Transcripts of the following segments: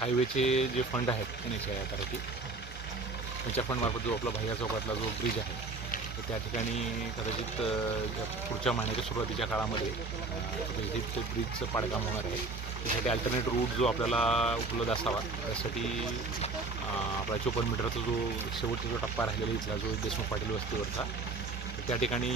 हायवेचे जे फंड आहेत NHAI authority, त्याच्या फंडमार्फत जो आपला भैया चौकातला जो ब्रिज आहे तर त्या ठिकाणी कदाचित पुढच्या महिन्याच्या सुरुवातीच्या काळामध्ये ते ब्रिजचं पाडकाम होणार आहे. त्यासाठी अल्टरनेट रूट जो आपल्याला उपलब्ध असावा त्यासाठी आपला 54 मीटरचा जो शेवटचा जो टप्पा राहिलेला इथला जो देशमुख पाटील वस्तीवरचा त्या ठिकाणी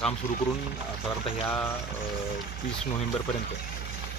काम सुरू करून साधारणतः ह्या 30 नोव्हेंबरपर्यंत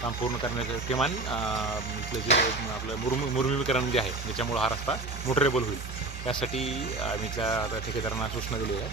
काम पूर्ण करण्याचं किमान इथलं जे आपलं मुरमीकरण जे आहे ज्याच्यामुळं हा रस्ता मोटरेबल होईल त्यासाठी आम्ही इथल्या ठेकेदारांना सूचना दिली आहे.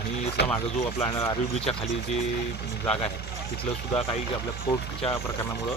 आणि इथला मागं जो आपला RUBच्या खाली जी जागा आहे तिथलं सुद्धा काही आपल्या कोर्टच्या प्रकरणामुळं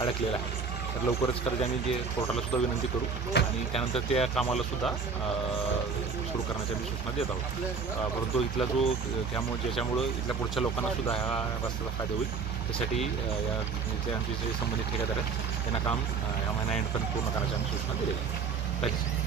अडकलेलं आहे. तर लवकरच करायचं आम्ही ते कोर्टाला सुद्धा विनंती करू आणि त्यानंतर त्या कामाला सुद्धा सुरू करण्याच्या मी सूचना देत आहोत. परंतु इथला जो ज्याच्यामुळं इथल्या पुढच्या लोकांना सुद्धा ह्या रस्त्याचा फायदा होईल त्यासाठी या इथले आमचे जे संबंधित ठेकेदार आहेत त्यांना काम ह्या महिना एंडपर्यंत पूर्ण करण्याच्या आम्ही सूचना दिलेल्या आहेत.